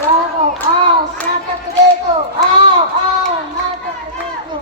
रहो आओ नाटक देखो आओ आओ नाटक देखो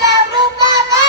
जागरूकता का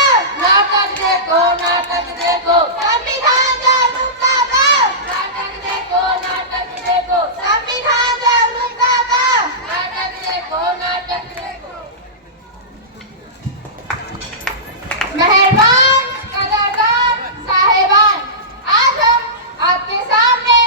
नाटक देखो संविधान जागरूकता का नाटक देखो संविधान जागरूकता का नाटक देखो मेहरबान कदरदान साहिबान, आज हम आपके सामने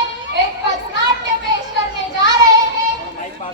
एक पथनाट्य पेश करने जा रहे हैं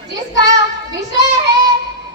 जिसका विषय है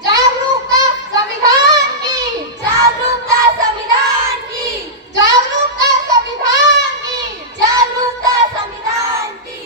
जागरूकता संविधान की, जागरूकता संविधान की, जागरूकता संविधान की, जागरूकता संविधान की।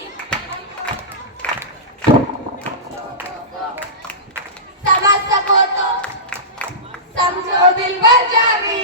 समझ सको तो समझो दिल भर जानी,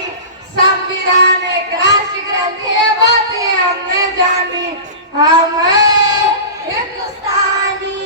संविधान एक राष्ट्रीय ग्रंथ है, बातें हमने जानी। हम हैं हिंदुस्तानी,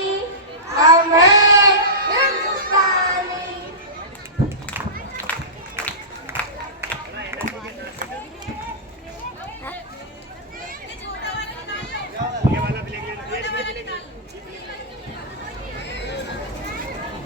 हम हैं हिंदुस्तानी।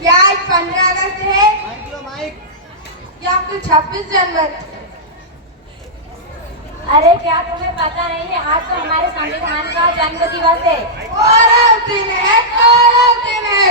क्या आज 15 अगस्त है या फिर 26 जनवरी? अरे क्या तुम्हें पता नहीं है, आज तो हमारे संविधान का जन्म दिवस है। गौरव दिन है, गौरव दिन है।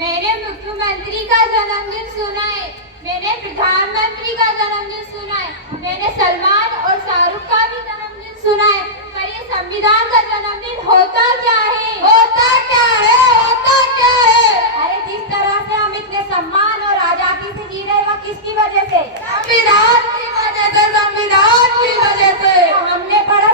मैंने मुख्यमंत्री का जन्मदिन सुना है, मैंने प्रधानमंत्री का जन्मदिन सुना है, मैंने सलमान और शाहरुख का भी जन्मदिन सुना है, पर ये संविधान का जन्मदिन होता क्या है? होता क्या है, होता क्या है? अरे जिस तरह से हम इतने सम्मान और आजादी से जी रहे, वह किसकी वजह से? संविधान की वजह से, संविधान की वजह से। हमने पढ़ा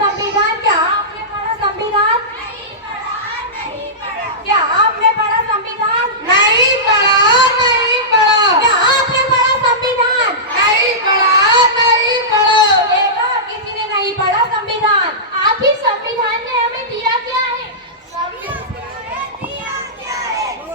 संविधान, क्या आपने पढ़ा संविधान? नहीं पढ़ा, नहीं पढ़ा। क्या आपने पढ़ा संविधान? नहीं पढ़ा, नहीं पढ़ा। क्या आपने पढ़ा संविधान? नहीं पढ़ा, नहीं पढ़ा। देखा, किसी ने नहीं पढ़ा संविधान। आखिर संविधान ने हमें दिया क्या है?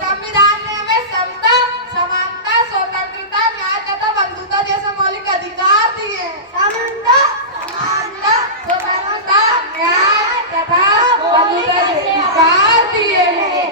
संविधान ने हमें समता, समानता, स्वतंत्रता, न्याय तथा बंधुता जैसे मौलिक अधिकार दिए हैं। समता, समानता, स्वतंत्रता, न्याय तथा बंधुता जैसे अधिकार दिए हैं।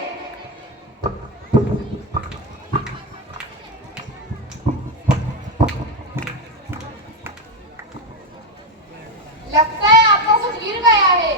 लगता है आपको कुछ गिर गया है।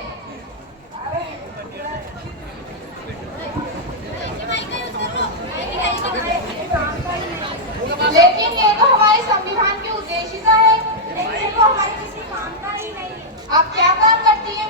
लेकिन ये तो हमारे संविधान की उद्देशिका है, लेकिन ये तो हमारे किसी काम का ही नहीं है। आप क्या काम करती हैं?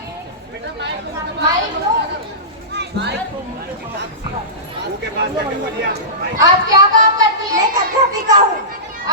माइक लो। आप क्या काम करती हैं? मैं अध्यापिका हूँ।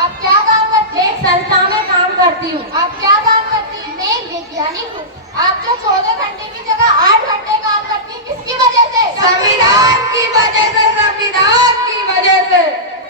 आप क्या काम करती हैं? एक संस्था में काम करती हूँ। आप क्या काम करती हैं? मैं वैज्ञानिक हूँ। आप जो 14 घंटे की जगह 8 घंटे काम करती हैं, किसकी वजह से? संविधान की वजह से, संविधान की वजह से।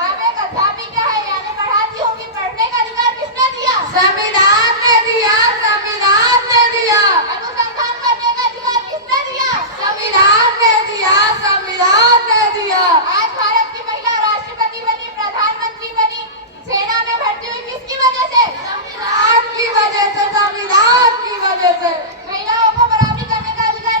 आप एक अध्यापिका है, यानी पढ़ाती होंगी, पढ़ने का अधिकार किसने दिया? संविधान ने दिया, संविधान ने दिया। अनुसंधान करने का अधिकार किसने दिया? संविधान ने दिया, संविधान ने दिया। आज भारत की महिला राष्ट्रपति बनी, प्रधानमंत्री बनी, सेना में भर्ती हुई, किसकी वजह से? संविधान की वजह से, संविधान की वजह से। महिलाओं को बराबरी करने का अधिकार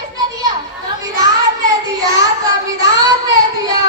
किसने दिया? संविधान ने दिया, संविधान ने दिया।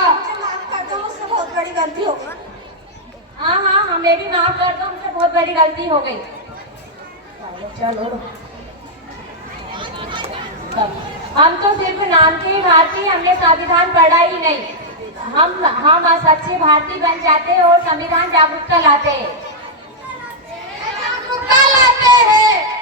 माफ कर दो, मुझसे बहुत बड़ी गलती हो गई। हाँ हाँ, हमें भी माफ कर दो, हमसे बहुत बड़ी गलती हो गई। चलो, हम तो सिर्फ नाम के ही भारतीय, हमने संविधान पढ़ा ही नहीं। हम सच्चे भारतीय बन जाते हैं और संविधान जागरूकता लाते हैं। जागरूकता लाते हैं।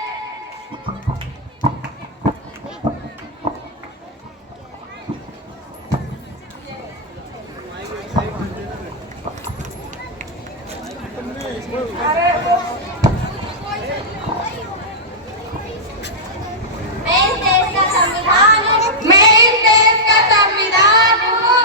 मैं इस देश का संविधान हूँ। मैं इस देश का संविधान हूँ।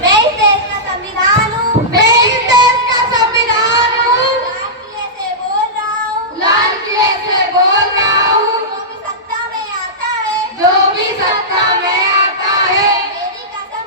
मैं इस देश का संविधान हूँ। मैं इस देश का संविधान हूँ। लाल किले से बोल रहा हूँ। लाल किले से बोल रहा हूँ। जो भी सत्ता में आता है, जो भी सत्ता में आता है, मेरी कसम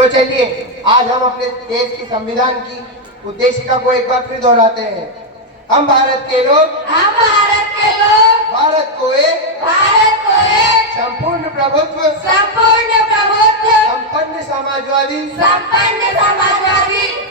तो चलिए आज हम अपने देश की संविधान की उद्देशिका को एक बार फिर दोहराते हैं। हम भारत के लोग भारत को एक संपूर्ण प्रभुत्व संपन्न समाजवादी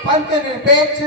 पंथ निरपेक्ष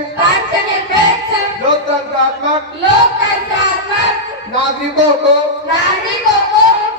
लोकतंत्रात्मक नागरिकों को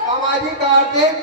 सामाजिक आर्थिक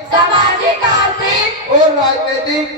और राजनीतिक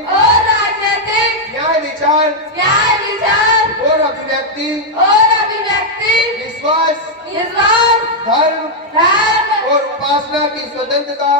न्याय विचार और अभिव्यक्ति विश्वास धर्म और उपासना की स्वतंत्रता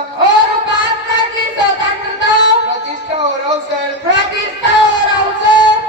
प्रतिष्ठा और अवसर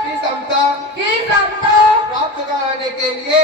की समता प्राप्त कराने के लिए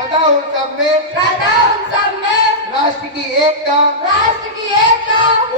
तथा उन सब में राष्ट्र की एकता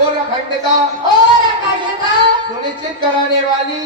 और अखंडता सुनिश्चित कराने वाली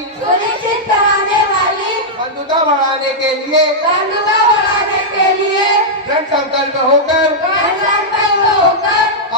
बंधुता बढ़ाने के लिए दृढ़ संकल्प होकर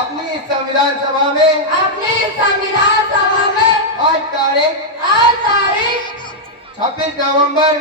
अपनी इस संविधान सभा में आज तारीख 26 नवंबर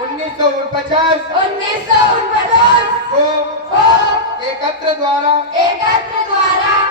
1949 को एकत्र द्वारा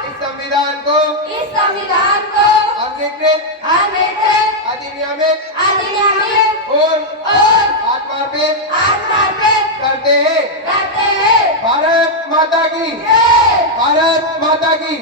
इस संविधान को अंगीकृत अधिनियमित और आत्मार्पित करते हैं। भारत माता की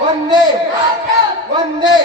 वंदे वंदे